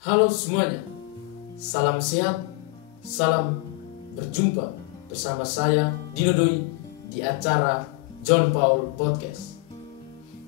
Halo semuanya, salam sehat, salam berjumpa bersama saya Dino Doi di acara John Paul Podcast.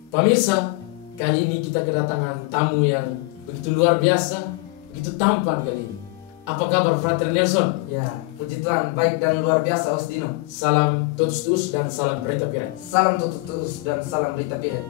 Pemirsa, kali ini kita kedatangan tamu yang begitu luar biasa, begitu tampan kali ini. Apa kabar Frater Nelson? Ya, puji Tuhan, baik dan luar biasa Os Dino. Salam tutus dan salam berita piret. Salam tutus dan salam berita piret.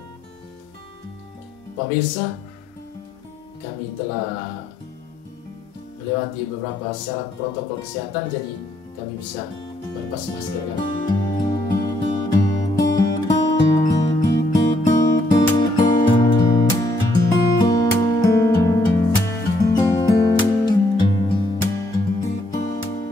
Pemirsa, kami telah melewati beberapa syarat protokol kesehatan, jadi kami bisa melepas masker kami.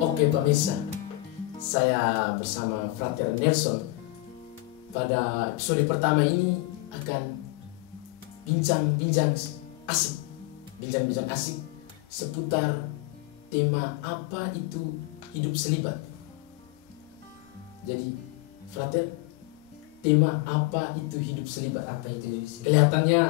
Oke pemirsa, saya bersama Frater Nelson pada episode pertama ini akan bincang-bincang asik seputar tema apa itu hidup selibat. Jadi, Frater, tema apa itu hidup selibat? Apa itu hidup selibat? Kelihatannya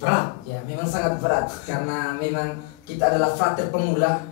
berat. Ya, memang sangat berat karena memang kita adalah frater pemula.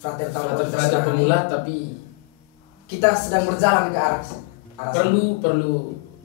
Frater pemula, tapi kita sedang berjalan ke arah perlu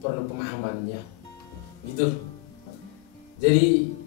pemahaman ya. Gitu. Jadi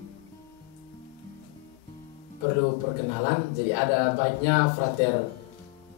perlu perkenalan, jadi ada baiknya Frater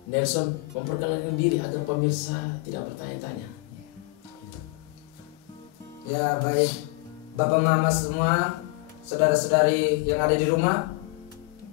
Nelson memperkenalkan diri agar pemirsa tidak bertanya-tanya. Ya, baik Bapak Mama semua, saudara-saudari yang ada di rumah.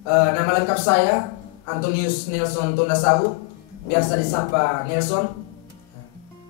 Nama lengkap saya Antonius Nelson Tondasawu, biasa disapa Nelson.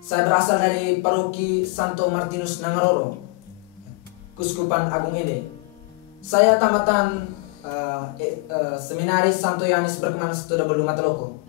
Saya berasal dari Paroki Santo Martinus Nangaroro, Kuskupan Agung Ede. Saya tamatan Seminari Santo Yohanes Berkenan Setuda Belu Mataloko.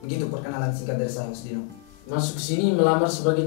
Begitu perkenalan singkat dari saya, Mas Dino. Masuk ke sini melamar sebagai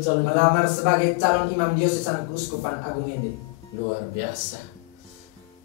calon imam diosesan Kuskupan Agung Ede. Luar biasa.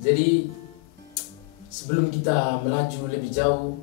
Jadi sebelum kita melaju lebih jauh,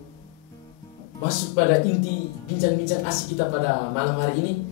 masuk pada inti bincang-bincang asik kita pada malam hari ini,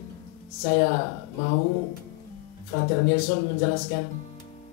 saya mau Frater Nelson menjelaskan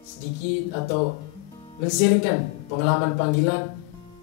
sedikit atau men-sharingkan pengalaman panggilan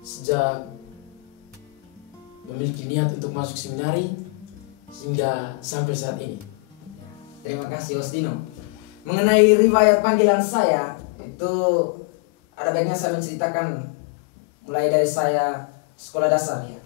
sejak memiliki niat untuk masuk seminari hingga sampai saat ini. Terima kasih Os Dino. Mengenai riwayat panggilan saya, itu ada baiknya saya menceritakan mulai dari saya sekolah dasar ya.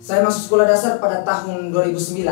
Saya masuk sekolah dasar pada tahun 2009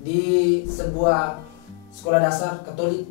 di sebuah sekolah dasar Katolik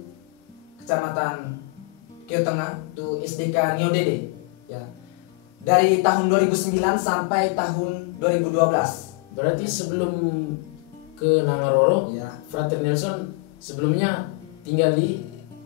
Kecamatan Kio Tengah, itu SDK Nio Dede ya. Dari tahun 2009 sampai tahun 2012. Berarti sebelum ke Nangaroro ya. Frater Nelson sebelumnya tinggal di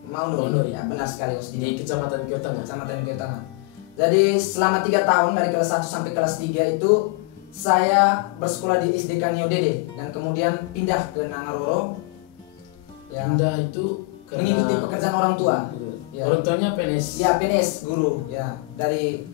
Maunur ya, benar sekali Os di Kecamatan Kio Tengah. Kecamatan Kio Tengah. Jadi selama 3 tahun dari kelas 1 sampai kelas 3 itu saya bersekolah di SDK Nio Dede dan kemudian pindah ke Nangaroro ya. Pindah itu karena mengikuti pekerjaan orang tua. Ya. Orang tuanya PNS. Ya, PNS guru ya. Dari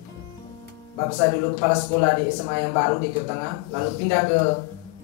bapak saya dulu kepala sekolah di SMA yang baru di Kio Tengah, lalu pindah ke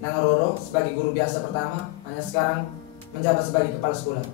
Nangaroro sebagai guru biasa pertama, hanya sekarang menjabat sebagai kepala sekolah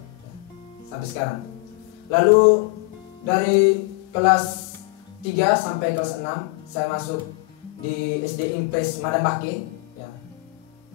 sampai sekarang. Lalu dari kelas 3 sampai kelas 6 saya masuk di SD Impres Madambake ya.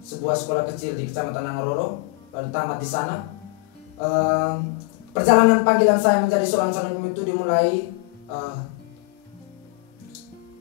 Sebuah sekolah kecil di Kecamatan Nangaroro, lalu tamat di sana. Perjalanan panggilan saya menjadi seorang calon imam itu dimulai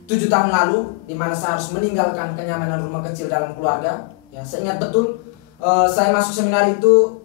7 tahun lalu, di mana saya harus meninggalkan kenyamanan rumah kecil dalam keluarga. Ya, saya ingat betul, saya masuk seminari itu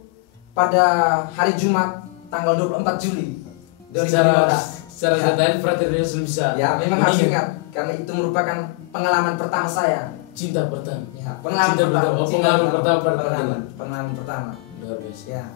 pada hari Jumat tanggal 24 Juli 2015. Secara detail Frater Nelson bisa. Ya, memang harus ingat karena itu merupakan pengalaman pertama saya. Cinta pertama. Ya, pengalaman pertama. Luar biasa. Ya.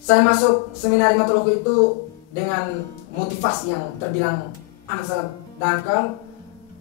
Saya masuk seminari Matuloko itu dengan motivasi yang terbilang amat sangat dangkal,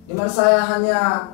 di mana saya hanya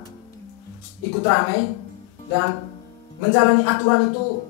ikut ramai dan menjalani aturan itu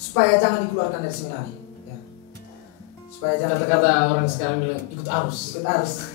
supaya jangan dikeluarkan dari seminari. Ya. Supaya jangan. Kata-kata orang sekarang bilang ikut arus. Ikut arus.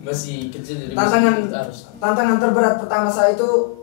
Masih kecil jadi tantangan ikut arus. Tantangan terberat pertama saya itu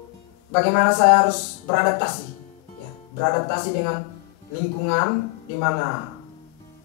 bagaimana saya harus beradaptasi. Ya, beradaptasi dengan lingkungan di mana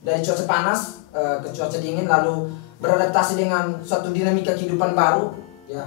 dari cuaca panas ke cuaca dingin, lalu beradaptasi dengan suatu dinamika kehidupan baru ya,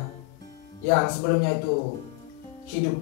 yang sebelumnya itu hidup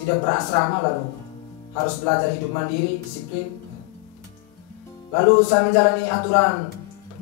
tidak berasrama, lalu harus belajar hidup mandiri, disiplin. Lalu saya menjalani aturan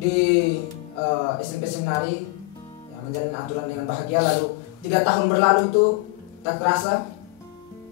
di SMP Seminari ya, menjalani aturan dengan bahagia. Lalu 3 tahun berlalu itu tak terasa,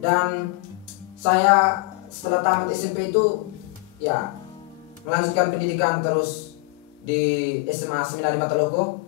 dan saya setelah tamat SMP itu ya melanjutkan pendidikan terus di SMA Seminari Mataloko.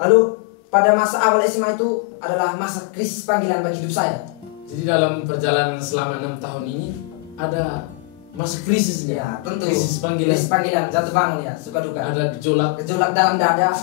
Lalu pada masa awal SMA itu adalah masa krisis panggilan bagi hidup saya. Jadi dalam perjalanan selama 6 tahun ini ada masa krisisnya. Ya, tentu. Krisis panggilan. Krisis panggilan, jatuh bangun ya, suka duka. Ada Gejolak dalam dada,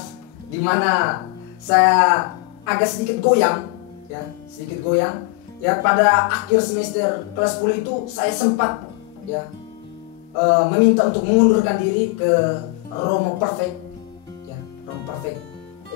di mana saya agak sedikit goyang, ya, sedikit goyang. Ya, pada akhir semester kelas 10 itu saya sempat ya meminta untuk mengundurkan diri ke Romo Perfect, ya, Romo Perfect.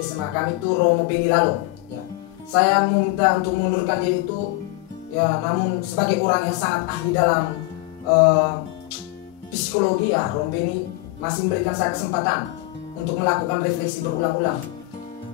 SMA kami itu Romo Beni Lalo, ya. Saya meminta untuk mengundurkan diri itu, ya, namun sebagai orang yang sangat ahli dalam psikologi ya, Romo Beni masih memberikan saya kesempatan untuk melakukan refleksi berulang-ulang.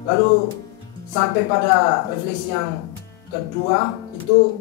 Lalu sampai pada refleksi yang kedua itu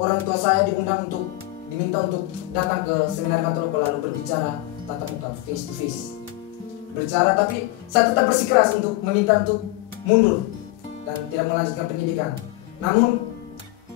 orang tua saya diminta untuk datang ke Seminari Mataloko, lalu berbicara tatap muka, face to face. Berbicara, tapi saya tetap bersikeras untuk meminta untuk mundur dan tidak melanjutkan pendidikan. Namun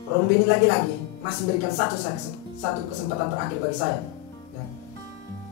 Romo Beni lagi-lagi masih memberikan satu kesempatan terakhir bagi saya. Ya.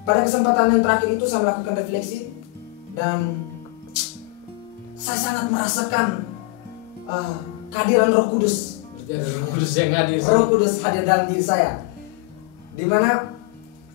Pada kesempatan yang terakhir itu saya melakukan refleksi dan saya sangat merasakan kehadiran Roh Kudus. Roh Kudus yang hadir. Roh Kudus hadir dalam diri saya. Dimana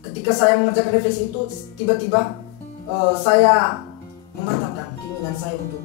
ketika saya mengerjakan refleksi itu tiba-tiba saya mematahkan keinginan saya untuk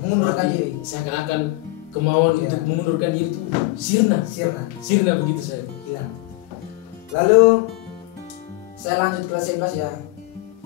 mengundurkan diri. Seakan-akan kemauan untuk mengundurkan diri itu sirna begitu saya. Hilang. Lalu saya lanjut kelas 11 ya.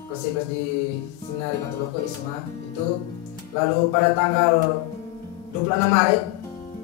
Kelas 11 di Seminari Mataloko SMA itu. Lalu pada tanggal 26 Maret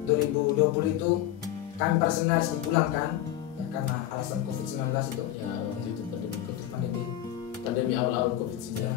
2020 itu kami para seminaris dipulangkan ya, karena alasan COVID-19 itu. Ya, waktu itu pandemi awal-awal COVID-19. Ya.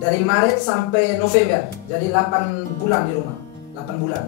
Dari Maret sampai November, jadi 8 bulan di rumah. 8 bulan.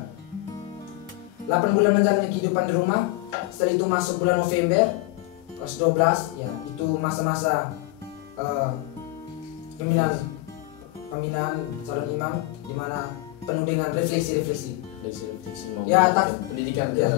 8 bulan menjalani kehidupan di rumah. Setelah itu masuk bulan November kelas 12 ya, itu masa-masa pembinaan calon imam, di mana penuh dengan refleksi ya, pendidikan ya,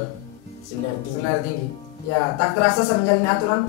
Seminari Tinggi. Ya, tak terasa saya menjalani aturan.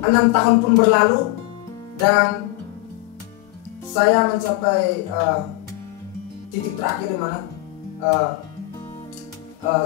6 tahun pun berlalu dan saya mencapai titik terakhir di mana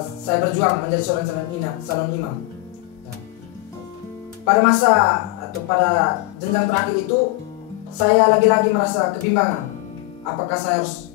saya berjuang menjadi seorang calon imam. Ya. Pada masa atau pada jenjang terakhir itu saya lagi-lagi merasa kebimbangan. Apakah saya harus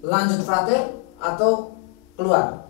lanjut frater atau keluar?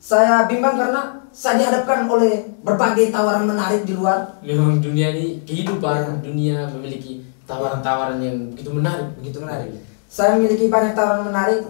Saya bimbang karena saya dihadapkan oleh berbagai tawaran menarik di luar. Memang dunia ini kehidupan, dunia memiliki tawaran-tawaran yang begitu menarik. Saya memiliki banyak tawaran menarik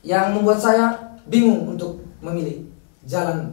yang membuat saya bingung untuk memilih jalan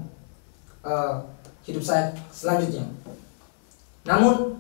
hidup saya selanjutnya. Namun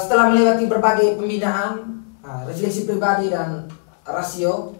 setelah melewati berbagai pembinaan, refleksi pribadi dan rasio,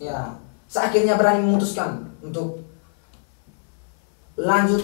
ya, saya akhirnya berani memutuskan untuk lanjut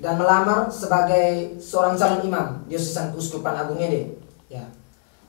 dan melamar sebagai seorang calon imam Diocesan Keuskupan Agung Ede. Ya.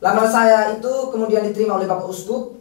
Lamaran saya itu kemudian diterima oleh Bapak Uskup,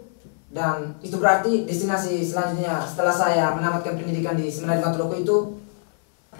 dan itu berarti destinasi selanjutnya setelah saya menamatkan pendidikan di Seminari Mataloko itu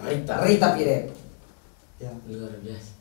Rita Pire. Ya. Luar biasa.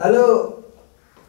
Lalu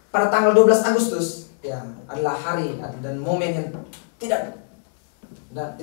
pada tanggal 12 Agustus ya adalah hari dan momen yang tidak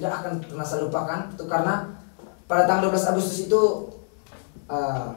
akan pernah saya lupakan, itu karena pada tanggal 12 Agustus itu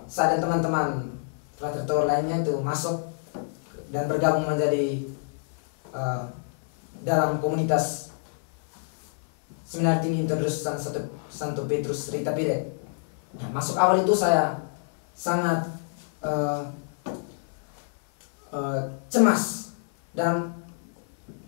saya dan teman-teman frater tour lainnya itu masuk dan bergabung menjadi dalam komunitas Seminari Tinggi Interdiocesan Santo Petrus Rita Pire. Nah, masuk awal itu saya sangat cemas dan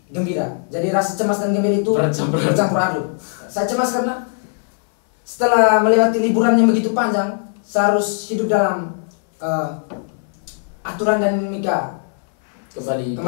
gembira. Jadi rasa cemas dan gembira itu bercampur aduk. Saya cemas karena setelah melewati liburan yang begitu panjang, saya harus hidup dalam aturan dan dinamika kembali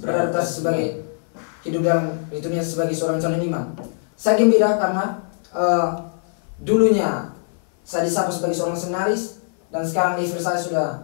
beradaptasi sebagai hidup dalam dunia sebagai seorang calon imam. Saya gembira karena dulunya saya disapa sebagai seorang seminaris dan sekarang level saya sudah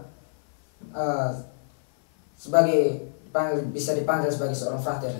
bisa dipanggil sebagai seorang frater.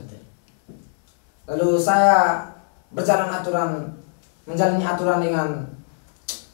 Lalu saya menjalani aturan dengan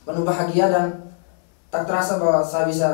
penuh bahagia dan tak terasa bahwa saya bisa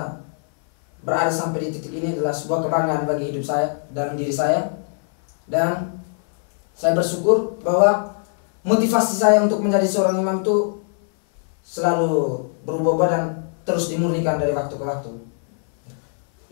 berada sampai di titik ini adalah sebuah kebanggaan bagi hidup saya dalam diri saya. Dan saya bersyukur bahwa motivasi saya untuk menjadi seorang imam itu selalu berubah dan terus dimurnikan dari waktu ke waktu.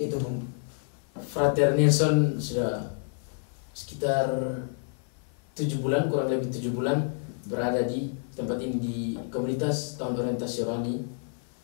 Itu Bung. Frater Nelson sudah sekitar 7 bulan, kurang lebih 7 bulan berada di tempat ini di komunitas tahun orientasi rohani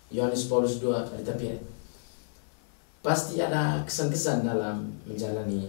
Yohanes Paulus II Arita Piret. Pasti ada kesan-kesan dalam menjalani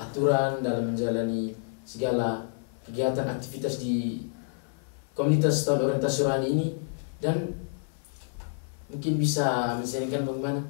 aturan, dalam menjalani segala kegiatan aktivitas di komunitas tahun orientasi rohani ini, dan mungkin bisa menceritakan bagaimana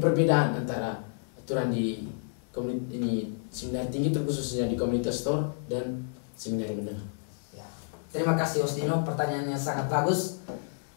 perbedaan antara aturan di komunitas ini seminar tinggi terkhususnya di komunitas Tor dan seminar menengah. Ya. Terima kasih Osdino, pertanyaannya sangat bagus.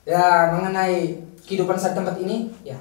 Ya, mengenai kehidupan saya di tempat ini, ya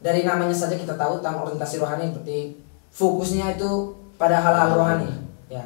dari namanya saja kita tahu tentang orientasi rohani, berarti fokusnya itu pada hal-hal rohani. Ya.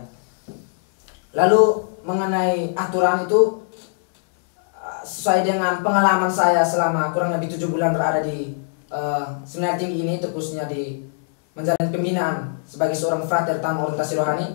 Lalu mengenai aturan itu sesuai dengan pengalaman saya selama kurang lebih 7 bulan berada di seminar tinggi ini, terkhususnya di menjalani pembinaan sebagai seorang frater tentang orientasi rohani,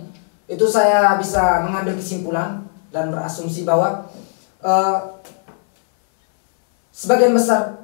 itu saya bisa mengambil kesimpulan dan berasumsi bahwa sebagian besar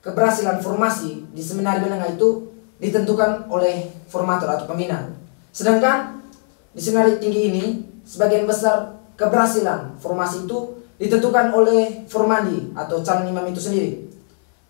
keberhasilan formasi di seminar menengah itu ditentukan oleh formator atau pembina. Sedangkan di seminar tinggi ini sebagian besar keberhasilan formasi itu ditentukan oleh formandi atau calon imam itu sendiri.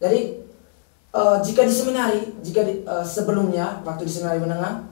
Jadi jika sebelumnya waktu di seminar menengah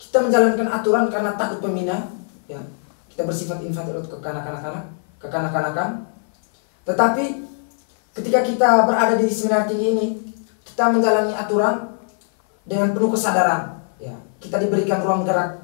kita menjalankan aturan karena takut pembina, ya kita bersifat infantil atau kekanak-kanakan. Tetapi ketika kita berada di seminar tinggi ini, kita menjalani aturan dengan penuh kesadaran. Ya, kita diberikan ruang gerak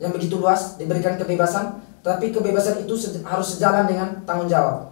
yang begitu luas, diberikan kebebasan, tapi kebebasan itu harus sejalan dengan tanggung jawab.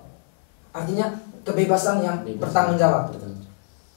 Artinya kebebasan yang bertanggung jawab.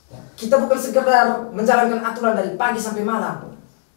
Ya, kita bukan sekedar menjalankan aturan dari pagi sampai malam,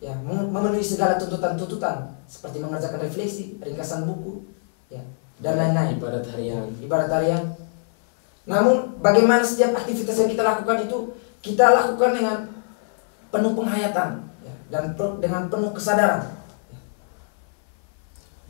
ya, memenuhi segala tuntutan-tuntutan seperti mengerjakan refleksi, ringkasan buku, ya, dan lain-lain. Ibadat harian. Namun bagaimana setiap aktivitas yang kita lakukan itu kita lakukan dengan penuh penghayatan, ya, dan dengan penuh kesadaran. Ya.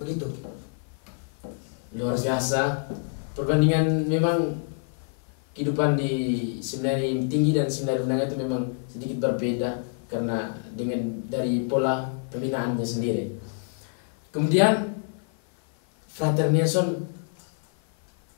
Begitu. Luar biasa. Perbandingan memang kehidupan di seminar tinggi dan seminar menengah itu memang sedikit berbeda karena dari pola pembinaannya sendiri. Kemudian Frater Nelson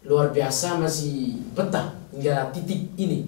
luar biasa masih betah hingga titik ini.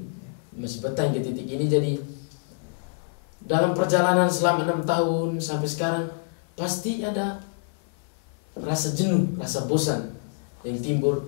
Jadi dalam perjalanan selama 6 tahun sampai sekarang pasti ada rasa jenuh, rasa bosan yang timbul.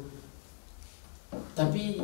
Tapi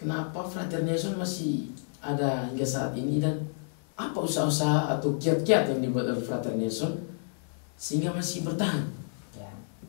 kenapa Frater Nelson masih ada hingga saat ini, dan apa usaha-usaha atau kiat-kiat yang dibuat oleh Frater Nelson sehingga masih bertahan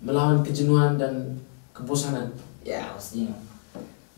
melawan kejenuhan dan kebosanan? Ya, pastinya.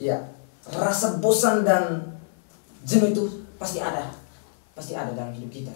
Ya, rasa bosan dan jenuh itu pasti ada dalam hidup kita.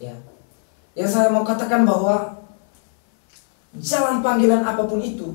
Ya, yang saya mau katakan bahwa jalan panggilan apapun itu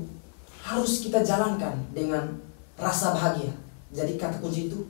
harus kita jalankan dengan rasa bahagia. Jadi kata kunci itu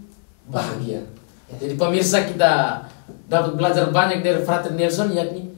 bahagia. Ya. Jadi pemirsa, kita dapat belajar banyak dari Frater Nelson, yakni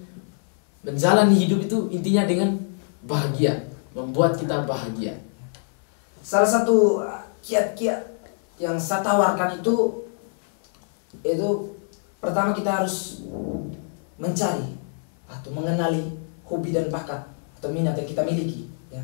menjalani hidup itu intinya dengan bahagia, membuat kita bahagia. Salah satu kiat-kiat yang saya tawarkan itu pertama kita harus mencari atau mengenali hobi dan bakat atau minat yang kita miliki. Ya.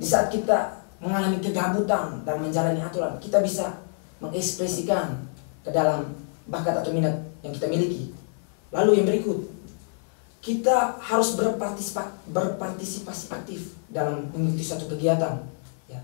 Di saat kita mengalami kegabutan dan menjalani aturan, kita bisa mengekspresikan ke dalam bakat atau minat yang kita miliki. Lalu yang berikut, kita harus berpartisipasi aktif dalam mengikuti suatu kegiatan. Ya.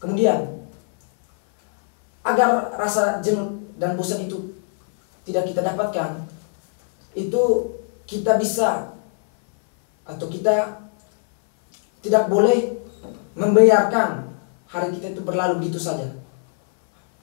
Kemudian agar rasa jenuh dan bosan itu tidak kita dapatkan, itu kita bisa atau kita tidak boleh membiarkan hari kita itu berlalu begitu saja.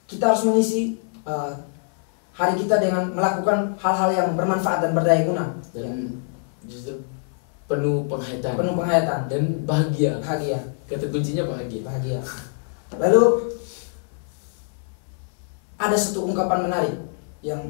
Kita harus mengisi hari kita dengan melakukan hal-hal yang bermanfaat dan berdaya guna dan justru penuh penghayatan dan bahagia. Kata kuncinya bahagia. Lalu ada satu ungkapan menarik yang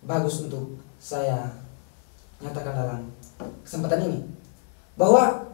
bagus untuk saya nyatakan dalam kesempatan ini, bahwa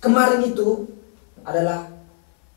kemarin itu adalah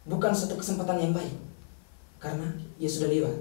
bukan satu kesempatan yang baik karena ia sudah lewat.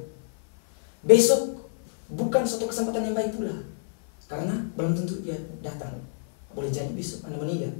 Besok bukan suatu kesempatan yang baik pula karena belum tentu ia datang. Boleh jadi besok Anda meninggal.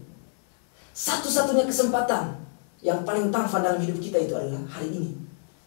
Satu-satunya kesempatan yang paling tampan dalam hidup kita itu adalah hari ini.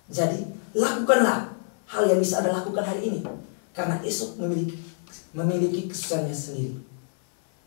Jadi lakukanlah hal yang bisa Anda lakukan hari ini, karena esok memiliki kesusahannya sendiri.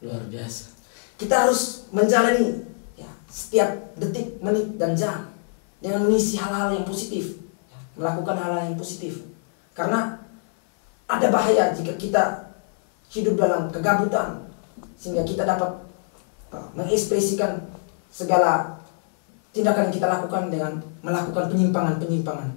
Luar biasa. Kita harus menjalani setiap detik, menit, dan jam dengan mengisi hal-hal yang positif, melakukan hal-hal yang positif. Karena ada bahaya jika kita hidup dalam kegabutan, sehingga kita dapat mengekspresikan segala tindakan yang kita lakukan dengan melakukan penyimpangan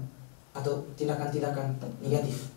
atau tindakan-tindakan negatif.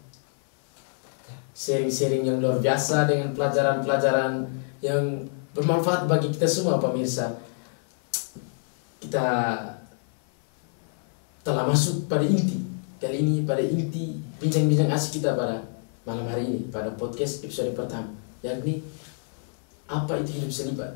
Sharing-sharing yang luar biasa dengan pelajaran-pelajaran yang bermanfaat bagi kita semua, pemirsa. Kita telah masuk pada inti kali ini, pada inti bincang-bincang asik kita pada malam hari ini, pada podcast episode pertama, yakni apa itu hidup selibat.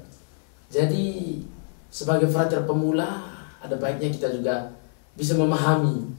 Jadi sebagai frater pemula, ada baiknya kita juga bisa memahami,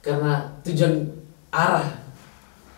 karena tujuan arah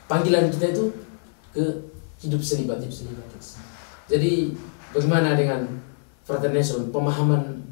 panggilan kita itu ke hidup selibat. Jadi bagaimana dengan Frater Nelson pemahaman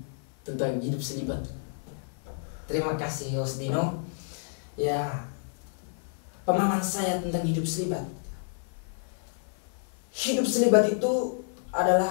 tentang hidup selibat? Terima kasih Host Dino. Ya, pemahaman saya tentang hidup selibat. Hidup selibat itu adalah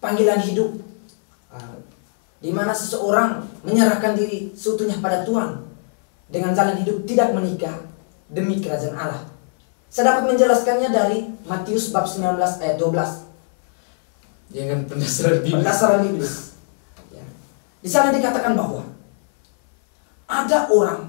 panggilan hidup, di mana seseorang menyerahkan diri seutuhnya pada Tuhan dengan jalan hidup tidak menikah demi kerajaan Allah. Saya dapat menjelaskannya dari Matius bab 19 ayat 12. Dengan pendasaran Biblis. Ya. Di sana dikatakan bahwa ada orang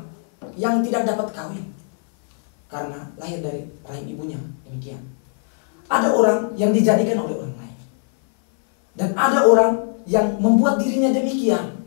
yang tidak dapat kawin karena lahir dari rahim ibunya, demikian. Ada orang yang dijadikan oleh orang lain. Dan ada orang yang membuat dirinya demikian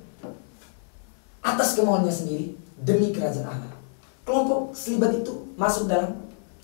atas kemauannya sendiri demi kerajaan Allah. Kelompok selibat itu masuk dalam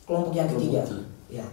kelompok yang ketiga. Ya.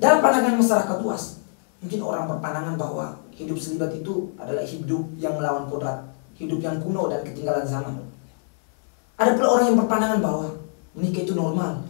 Dalam pandangan masyarakat luas, mungkin orang berpandangan bahwa hidup selibat itu adalah hidup yang melawan kodrat, hidup yang kuno dan ketinggalan zaman. Ada pula orang yang berpandangan bahwa menikah itu normal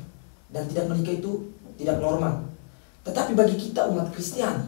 dan tidak menikah itu tidak normal. Tetapi bagi kita umat Kristiani,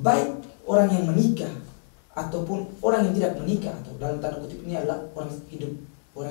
baik orang yang menikah ataupun orang yang tidak menikah, atau dalam tanda kutip ini adalah orang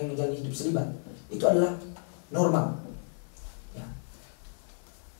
yang menjalani hidup selibat, itu adalah normal. Ya.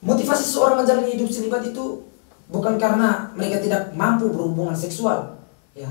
Motivasi seseorang menjalani hidup selibat itu bukan karena mereka tidak mampu berhubungan seksual. Ya.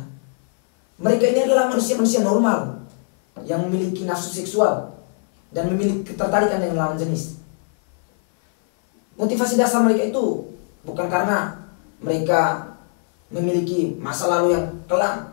Mereka ini adalah manusia-manusia normal yang memiliki nafsu seksual dan memiliki ketertarikan dengan lawan jenis. Motivasi dasar mereka itu bukan karena mereka memiliki masa lalu yang kelam,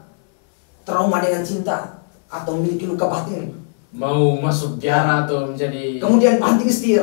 trauma dengan cinta, atau memiliki luka batin, mau masuk biara atau menjadi kemudian banting setir.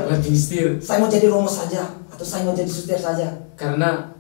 Saya mau jadi Romo saja, atau saya mau jadi suster saja karena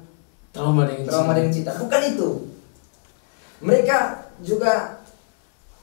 trauma dengan cinta. Bukan itu. Mereka juga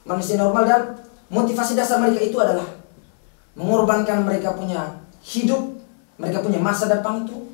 manusia normal dan motivasi dasar mereka itu adalah mengorbankan mereka punya hidup, mereka punya masa depan itu.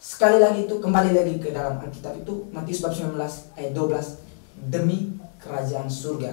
Sekali lagi itu kembali lagi ke dalam Alkitab itu Matius bab 19 ayat 12, demi kerajaan surga.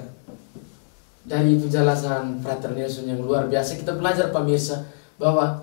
Dari penjelasan Frater Nelson yang luar biasa, kita belajar pemirsa bahwa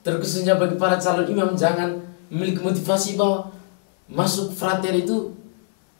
terkhususnya bagi para calon imam jangan memiliki motivasi bahwa masuk frater itu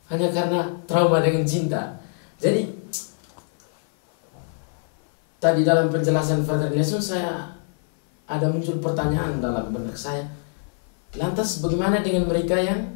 hanya karena trauma dengan cinta. Jadi tadi dalam penjelasan Frater Nelson saya ada muncul pertanyaan dalam benak saya. Lantas bagaimana dengan mereka yang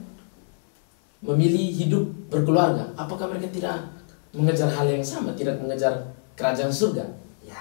memilih hidup berkeluarga? Apakah mereka tidak mengejar hal yang sama, tidak mengejar kerajaan surga? Ya,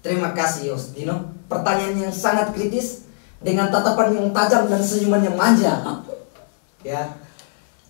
terima kasih Yosdino. Pertanyaan yang sangat kritis dengan tatapan yang tajam dan senyuman yang manja. Ya,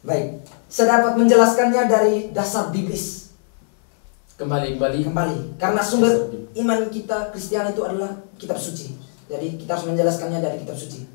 baik. Saya dapat menjelaskannya dari dasar biblis. Kembali. Karena sumber iman kita Kristiani itu adalah kitab suci. Jadi kita harus menjelaskannya dari kitab suci.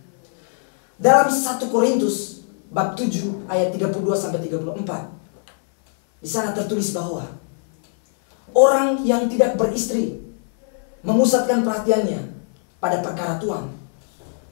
Dalam 1 Korintus bab 7 ayat 32 sampai 34. Di sana tertulis bahwa orang yang tidak beristri memusatkan perhatiannya pada perkara Tuhan,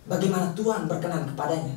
bagaimana Tuhan berkenan kepadanya.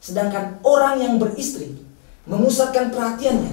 Sedangkan orang yang beristri memusatkan perhatiannya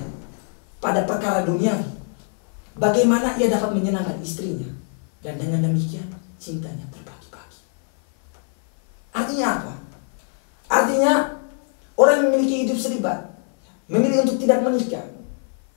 pada perkara duniawi, bagaimana ia dapat menyenangkan istrinya, dan dengan demikian cintanya terbagi-bagi. Artinya apa? Artinya orang yang memiliki hidup selibat memilih untuk tidak menikah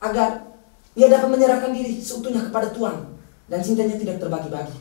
agar ia dapat menyerahkan diri seutuhnya kepada Tuhan dan cintanya tidak terbagi-bagi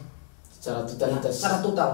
Secara totalitas. secara total.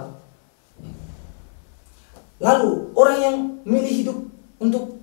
Lalu orang yang memilih hidup untuk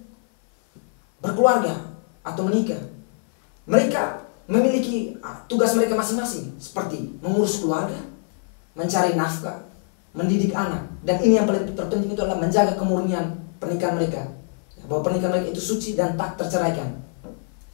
berkeluarga atau menikah, mereka memiliki tugas mereka masing-masing, seperti mengurus keluarga, mencari nafkah, mendidik anak, dan ini yang paling terpenting itu adalah menjaga kemurnian pernikahan mereka, bahwa pernikahan mereka itu suci dan tak terceraikan.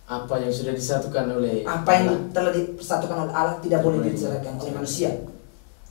Apa yang sudah disatukan oleh Apa yang telah disatukan oleh Allah tidak boleh diceraikan oleh manusia.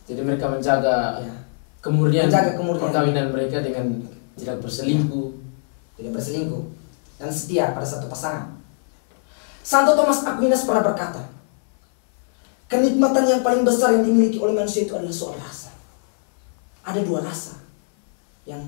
Jadi mereka menjaga Ya, kemurnian kemurnian perkawinan mereka dengan tidak berselingkuh. tidak berselingkuh dan setia pada satu pasangan. Santo Thomas Aquinas pernah berkata, kenikmatan yang paling besar yang dimiliki oleh manusia itu adalah soal rasa. Ada 2 rasa yang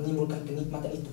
menimbulkan kenikmatan itu,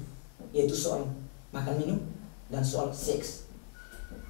yaitu soal makan minum dan soal seks.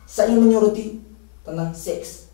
Saya ingin menyoroti tentang seks.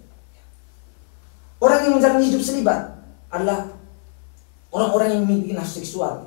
Orang yang menjalani hidup selibat adalah orang-orang yang memiliki nafsu seksual.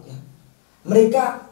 Mereka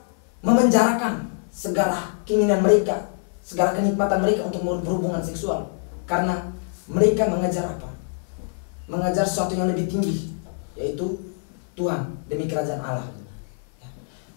memenjarakan segala keinginan mereka, segala kenikmatan mereka untuk berhubungan seksual, karena mereka mengejar apa? Mengejar sesuatu yang lebih tinggi, yaitu Tuhan demi kerajaan Allah.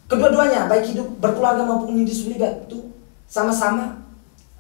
Kedua-duanya, baik hidup berkeluarga maupun hidup selibat, itu sama-sama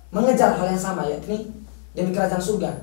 mengejar hal yang sama, yakni demi kerajaan surga.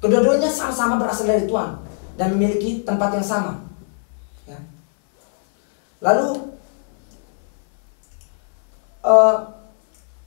Kedua-duanya sama-sama berasal dari Tuhan dan memiliki tempat yang sama. Lalu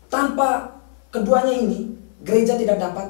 tanpa keduanya ini, gereja tidak dapat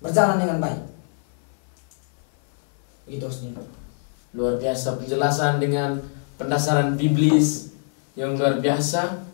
berjalan dengan baik. Begitu maksudnya. Luar biasa penjelasan dengan pendasaran biblis yang luar biasa.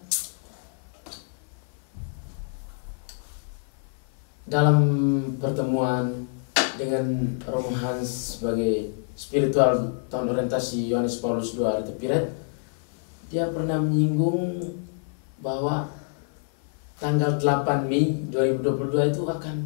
Dalam pertemuan dengan Romo Hans sebagai spiritual tahun orientasi Yohanes Paulus II Arete Piret, dia pernah menyinggung bahwa tanggal 8 Mei 2022 itu akan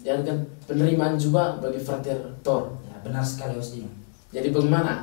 diadakan penerimaan juga bagi Frater Thor. Ya, benar sekali Osdino. Jadi bagaimana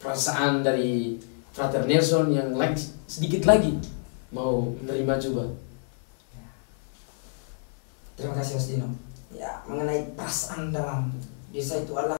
perasaan dari Frater Nelson yang sedikit lagi mau menerima juga? Terima kasih Osdino. Ya, mengenai perasaan dalam desa itu adalah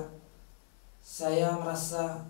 saya merasa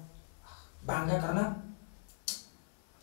bangga karena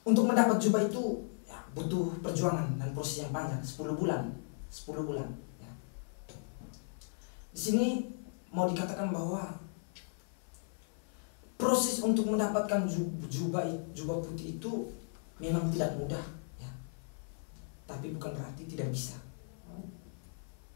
untuk mendapat jubah itu ya, butuh perjuangan dan proses yang panjang, 10 bulan ya. Di sini mau dikatakan bahwa proses untuk mendapatkan jubah putih itu memang tidak mudah ya. Tapi bukan berarti tidak bisa.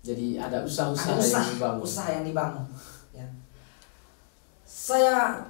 Jadi ada usaha-usaha yang dibangun. Usaha yang dibangun. Ya. Saya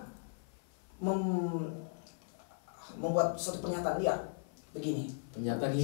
membuat suatu pernyataan liar begini. Pernyataan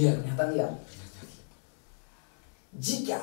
liar. Jika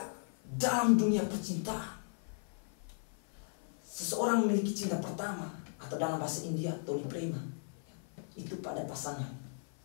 dalam dunia percintaan seseorang memiliki cinta pertama, atau dalam bahasa India toli prema, itu pada pasangan.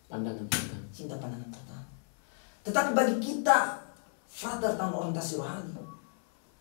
Pandangan pertama. Cinta pandangan pertama. Tetapi bagi kita Frater tahun orientasi rohani,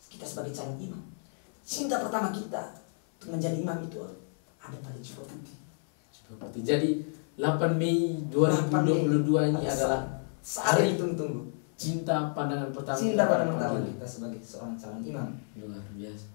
kita sebagai calon imam, cinta pertama kita untuk menjadi imam itu ada pada jubah putih. Jadi 8 Mei 2022 ini adalah hari ditunggu-tunggu. Cinta pandangan pertama. Cinta pandangan pertama kita sebagai seorang calon imam. Luar biasa.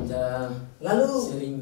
Kita lalu sering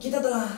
kita telah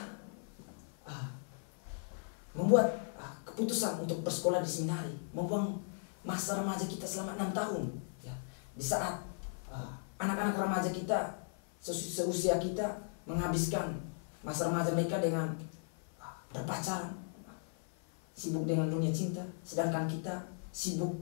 membuat keputusan untuk bersekolah di seminari, membuang masa remaja kita selama 6 tahun. Ya. Di saat anak-anak remaja kita, seusia kita, menghabiskan masa remaja mereka dengan berpacaran, sibuk dengan dunia cinta, sedangkan kita sibuk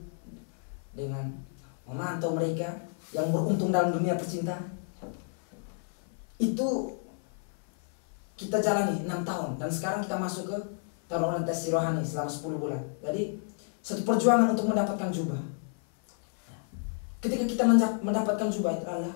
dengan memantau mereka yang beruntung dalam dunia percintaan. Itu kita jalani 6 tahun, dan sekarang kita masuk ke tahun orientasi rohani selama 10 bulan. Jadi satu perjuangan untuk mendapatkan jubah. Ketika kita mendapatkan jubah itu adalah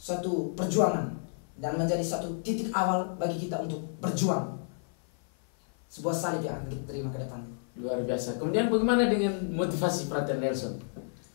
suatu perjuangan dan menjadi satu titik awal bagi kita untuk berjuang. Sebuah salib yang akan kita terima ke depan. Luar biasa. Kemudian bagaimana dengan motivasi Frater Nelson?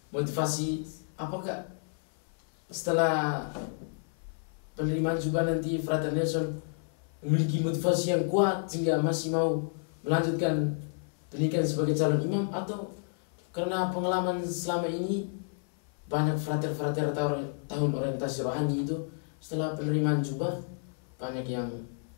Motivasi apakah setelah penerimaan jubah nanti Frater Nelson memiliki motivasi yang kuat sehingga masih mau melanjutkan pendidikan sebagai calon imam, atau karena pengalaman selama ini banyak frater-frater tahun orientasi rohani itu setelah penerimaan jubah banyak yang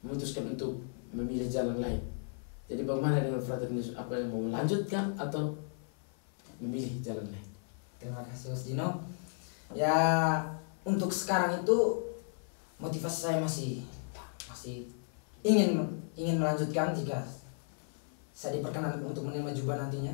memutuskan untuk memilih jalan lain. Jadi bagaimana dengan Frater Nelson? Apa yang mau melanjutkan atau memilih jalan lain? Terima kasih Mas Dino. Ya, untuk sekarang itu motivasi saya masih ingin melanjutkan jika saya diperkenankan untuk menerima jubah nantinya.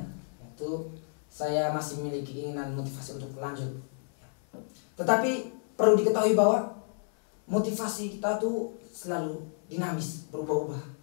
Itu saya masih memiliki keinginan motivasi untuk lanjut. Tetapi perlu diketahui bahwa motivasi kita tuh selalu dinamis, berubah-ubah.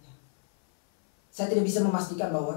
Saya tidak bisa memastikan bahwa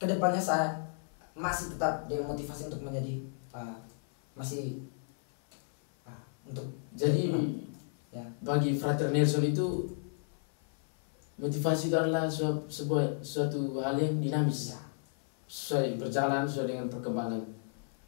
kedepannya saya masih tetap dengan motivasi untuk menjadi untuk jadi ya. Bagi Frater Nelson itu motivasi itu adalah suatu hal yang dinamis, Ya. Sesuai berjalan sesuai dengan perkembangan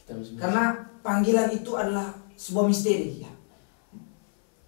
kita masing-masing. Karena panggilan itu adalah sebuah misteri ya.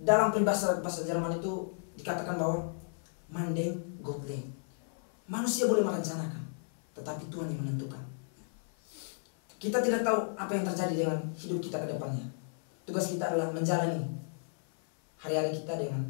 Dalam peribahasa bahasa Jerman itu dikatakan bahwa Mandem Gottling. Manusia boleh merencanakan, tetapi Tuhan yang menentukan. Kita tidak tahu apa yang terjadi dengan hidup kita ke depannya. Tugas kita adalah menjalani hari-hari kita dengan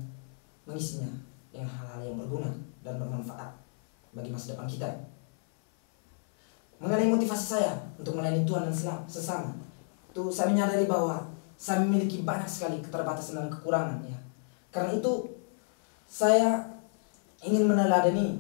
mengisinya dengan hal-hal yang berguna dan bermanfaat bagi masa depan kita. Mengenai motivasi saya untuk melayani Tuhan dan sesama, itu saya menyadari bahwa saya memiliki banyak sekali keterbatasan dan kekurangan ya. Karena itu saya ingin meneladani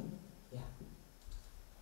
ya,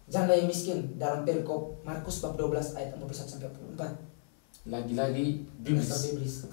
janda yang miskin dalam perikop Markus bab 12 ayat 41 sampai 44. Lagi-lagi biblis.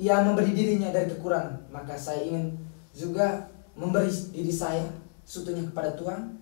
Ia memberi dirinya dari kekurangan, maka saya ingin juga memberi diri saya seutuhnya kepada Tuhan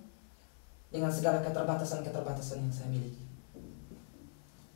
dengan segala keterbatasan-keterbatasan yang saya miliki.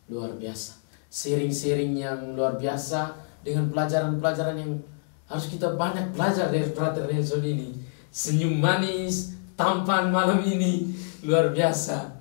Luar biasa. Sharing-sharing yang luar biasa dengan pelajaran-pelajaran yang harus kita banyak belajar dari Frater Nelson ini. Senyum manis, tampan malam ini luar biasa.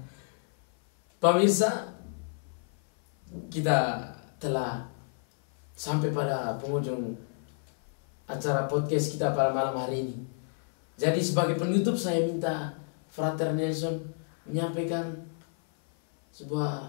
Pemirsa, kita telah sampai pada penghujung acara podcast kita pada malam hari ini. Jadi sebagai penutup saya minta Frater Nelson menyampaikan sebuah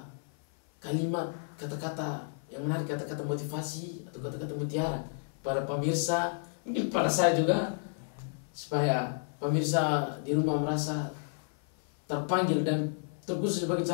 kalimat, kata-kata yang menarik, kata-kata motivasi atau kata-kata mutiara para pemirsa, mungkin pada saya juga, supaya pemirsa di rumah merasa terpanggil dan terkhusus sebagai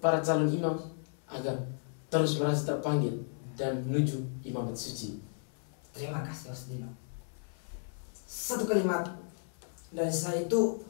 para calon imam agar terus merasa terpanggil dan menuju imamat suci. Terima kasih Mas Dino. Satu kalimat dari saya itu,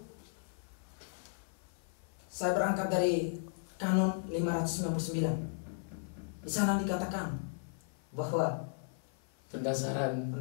saya berangkat dari Kanon 599. Di sana dikatakan bahwa Pendasaran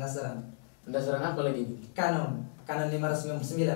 apa lagi? Kanon 599.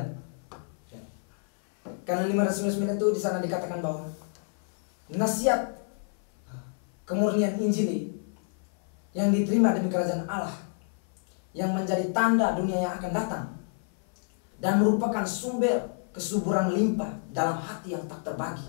Kanon 599 itu di sana dikatakan bahwa nasihat kemurnian Injil yang diterima demi kerajaan Allah, yang menjadi tanda dunia yang akan datang dan merupakan sumber kesuburan limpah dalam hati yang tak terbagi,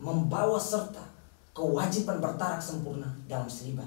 membawa serta kewajiban bertarak sempurna dalam selibat.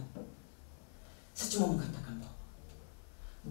Saya cuma mengatakan bahwa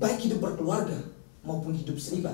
baik hidup berkeluarga maupun hidup selibat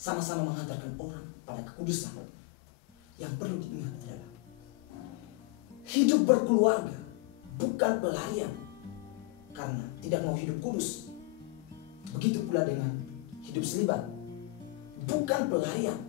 sama-sama menghantarkan orang pada kekudusan. Yang perlu diingat adalah hidup berkeluarga bukan pelarian karena tidak mau hidup kudus. Begitu pula dengan hidup selibat, bukan pelarian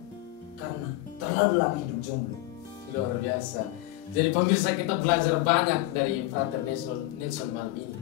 karena terlalu lama hidup jomblo. Luar biasa. Jadi pemirsa, kita belajar banyak dari Frater Nelson malam ini.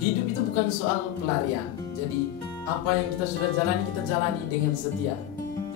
Hidup itu bukan soal pelarian. Jadi apa yang kita sudah jalani, kita jalani dengan setia.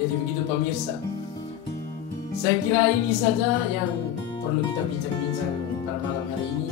Jadi begitu pemirsa. Saya kira ini saja yang perlu kita bincang-bincang pada malam hari ini.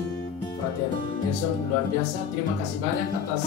Frater Nelson luar biasa. Terima kasih banyak atas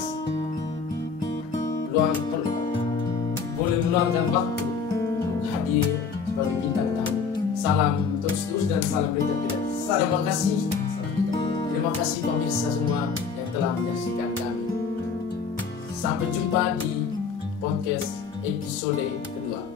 boleh meluangkan waktu untuk hadir sebagai bintang tamu. Salam terus dan salam berita-berita. Terima kasih. Terima kasih pemirsa semua yang telah menyaksikan kami. Sampai jumpa di podcast episode kedua.